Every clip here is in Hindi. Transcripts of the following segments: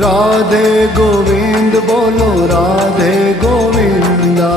राधे गोविंद बोलो राधे गोविंदा,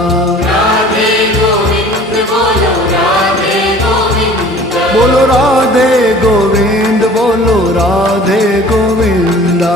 राधे गोविंद बोलो राधे गोविंद, बोलो राधे गोविंद बोलो राधे गोविंदा,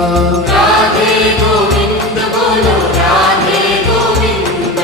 राधे गोविंद बोलो राधे गोविंद,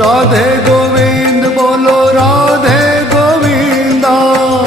राधे गोविंद बोलो राधे गोविंदा,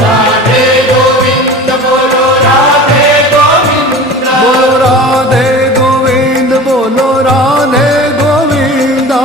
राधे गोविंद बोलो राधे गोविंद, बोलो राधे गोविंद बोलो राधे गोविंदा,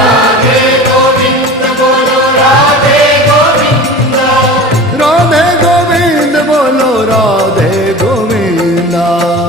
राधे गोविंद बोलो राधे गोविंद, राधे गोविंद बोलो राधे गोविंदा,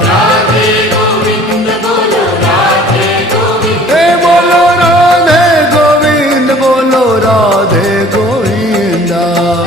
राधे गोविंद बोलो राधे गोविंद, हे बोलो राधे गोविंद बोलो राधे गोविंदा,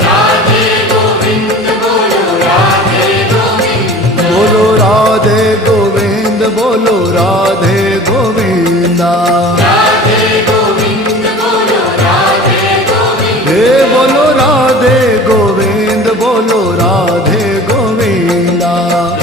राधे गोविंद बोलो राधे गोविंद, बोलो राधे गोविंद बोलो राधे गोविंदा, राधे गोविंद बोलो राधे गोविंद, हे बोलो राधे गोविंद बोलो राधे गोविंदा,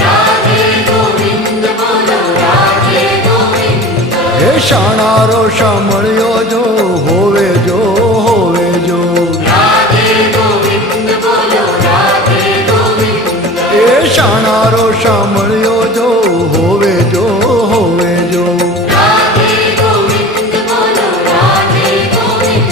राधे गोविंद बोलो राधे गोविंद, हे शाणारो शामळियो जो होवे जो होवे जो, राधे गोविंद बोलो राधे गोविंद, हे शाणारो शामळियो जो होवे जो होवे जो, राधे गोविंद बोलो राधे गोविंद,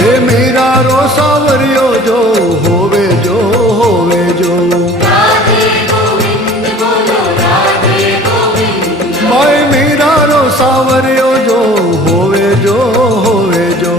हे मीरा रो सावरियो जो होवे जो होवे जो, राधे गोविंद बोलो राधे गोविंद, माय मीरा रो सावरियो जो होवे जो होवे जो,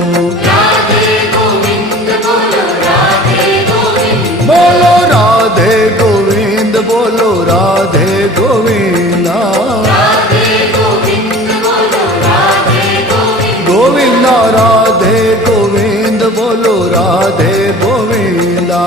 राधे गोविंद बोलो राधे गोविंद, बोलो राधे गोविंद बोलो राधे गोविंदा, राधे गोविंद बोलो राधे गोविंद, गोविंदा राधे गोविंद बोलो राधे गोविंदा,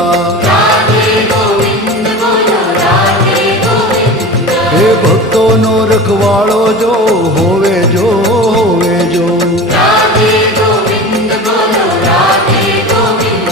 राधे गोविंद बोलो राधे गोविंद, हे भक्तो नो रखवाड़ो जो होवे जो होवे जो, राधे गोविंद बोलो राधे गोविंद,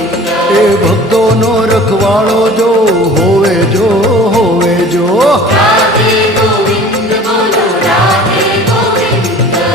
हे भक्तो नो रखवाड़ो जो होवे जो होवे जो, राधे गोविंद बोलो राधे गोविंद,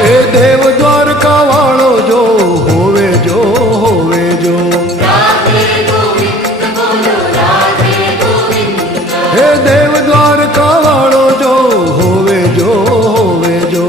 हे देव द्वारका वालो जो होवे जो होवे जो, राधे गोविंद बोलो राधे गोविंद, हे देव द्वारका वालो जो होवे जो होवे जो,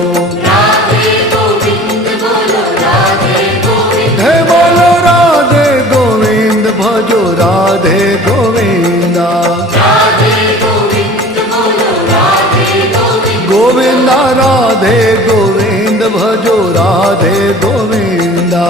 राधे गोविंद बोलो राधे गोविंद, हे बोलो राधे गोविंद भजो राधे गोविंदा, राधे गोविंद बोलो राधे गोविंद, गोविंदा राधे गोविंद भजो राधे गोविंदा,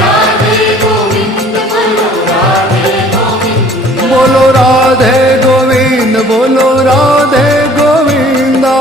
राधे गोविंद बोलो राधे गोविंद, बोलो राधे गोविंद बोलो राधे गोविंदा,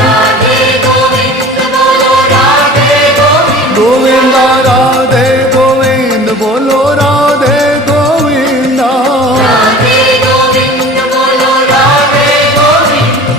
राधे गोविंद बोलो राधे गोविंद, गोविंदा राधे गोविंद बोलो राधे गोविंदा, राधे गोविंद बोलो राधे गोविंद,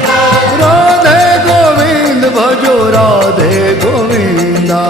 राधे गोविंद भजो राधे गोविंदा,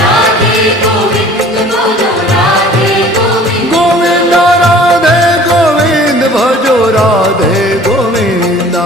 राधे गोविंद बोलो राधे गोविंद, गोविंदा राधे गोविंद भजो राधे गोविंदा,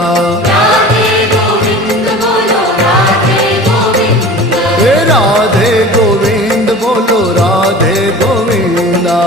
राधे गोविंद बोलो राधे गोविंद, हे राधे गोविंद बोलो राधे गोविंदा,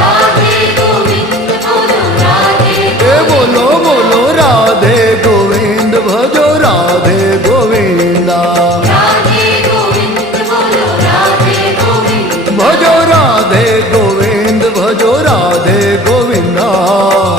राधे गोविंद बोलो राधे हे बोलो बोलो राधे गोविंद भजो राधे गोविंदा, राधे गोविंद बोलो राधे गोविंद, भजो राधे गोविंद भजो राधे गोविंदा,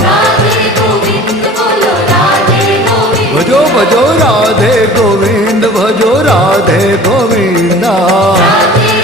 राधे गोविंद बोलो राधे गोविंद, भजो भजो राधे गोविंद भजो राधे गोविंदा, राधे